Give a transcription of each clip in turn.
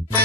खंडोबाचा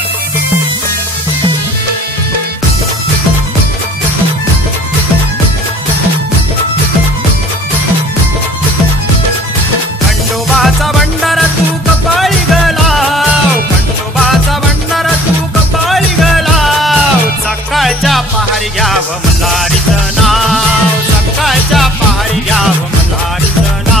भंडारा तू कपाळी गलाव, खंडोबाचा भंडारा तू कपाळी गलाव. सकाळच्या पहारी घ्यावं मल्हारीचं नाव, सकाळच्या पहारी घ्यावं मल्हारीचं नाव.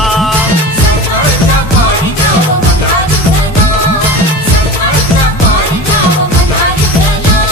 सकाळच्या पहारी घ्यावं मल्हारीचं नाव, सकाळच्या पहारी घ्यावं मल्हारीचं नाव.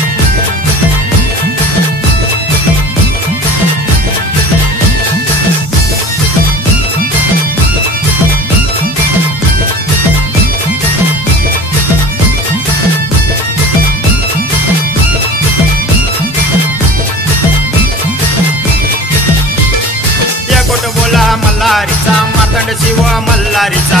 एकट बोला मल्हारीचा, मार्तंड शिव मल्हारीचा.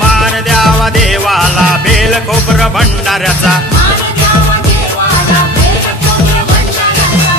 मान द्यावा देवाला, बेल खोबरं भंडाऱ्याचा.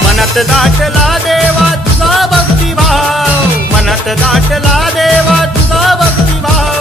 मनात दाटला देवा तुझा भक्तिभाव, मनात दाटला देवा तुझा भक्तिभाव.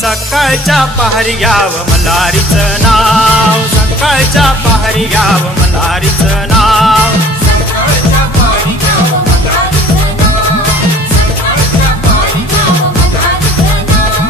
सकाळच्या पहारी घ्यावं मल्हारीचं नाव, सकाळच्या पहारी घ्यावं मल्हारीचं नाव. सकाळच्या पहारी घ्यावं मल्हारीचं नाव, सकाळच्या पहारी घ्यावं मल्हारीचं नाव.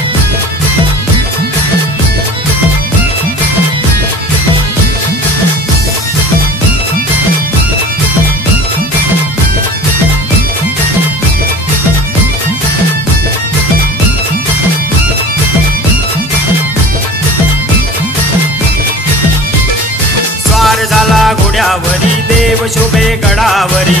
स्वार झाला घोड्यावरी, देव शोभे गडावरी.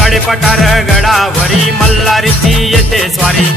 कडेपठार गडावरी, मल्हारीची येते स्वारी.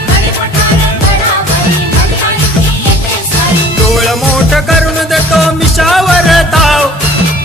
डोळ मोठ करून देतो मिशावर ताव,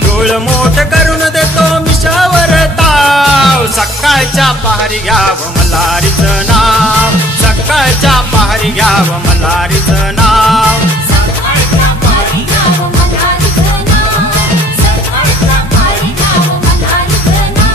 डोळ मोठ करून देतो मिशावर ताव. सकाळच्या पहारी घ्यावं मल्हारीचं नाव, सकाळच्या पहारी घ्यावं मल्हारीचं नाव. सकाळच्या पहारी घ्यावं मल्हारीचं नाव, सकाळच्या पहारी घ्यावं मल्हारीचं नाव.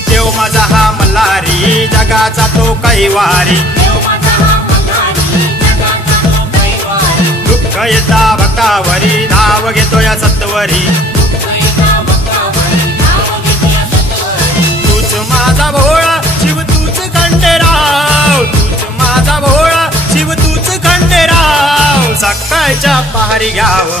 देव माझा हा मल्हारी, जगाचा तो कैवारी. देव माझा हा मल्हारी, जगाचा तो कैवारी. दुःख येता भक्तावरी, धाव घेतो या सत्वरी. दुःखयेता भक्तावरी, धाव घेतो या सत्वरी. तूच माझा भोळा शिव तूच खंडेराव, तूच माझा भोळा शिव तूच खंडेराव. सकाळच्या पहारी घ्यावं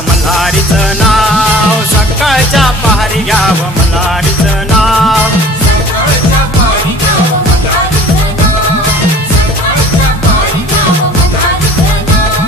मल्हारीचं नाव, सकाळच्या पहारी घ्यावं मल्हारीचं नाव. सकाळच्या पहारी घ्यावं मल्हारीचं नाव, सकाळच्या पहारी घ्यावं मल्हारीचं नाव.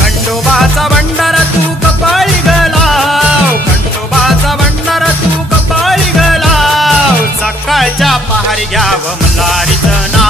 खंडोबाचा भंडारा तू कपाळी गलाव, खंडोबाचा भंडारा तू कपाळी गलाव. सकाळच्या पहारी घ्यावं मल्हारीचं नाव.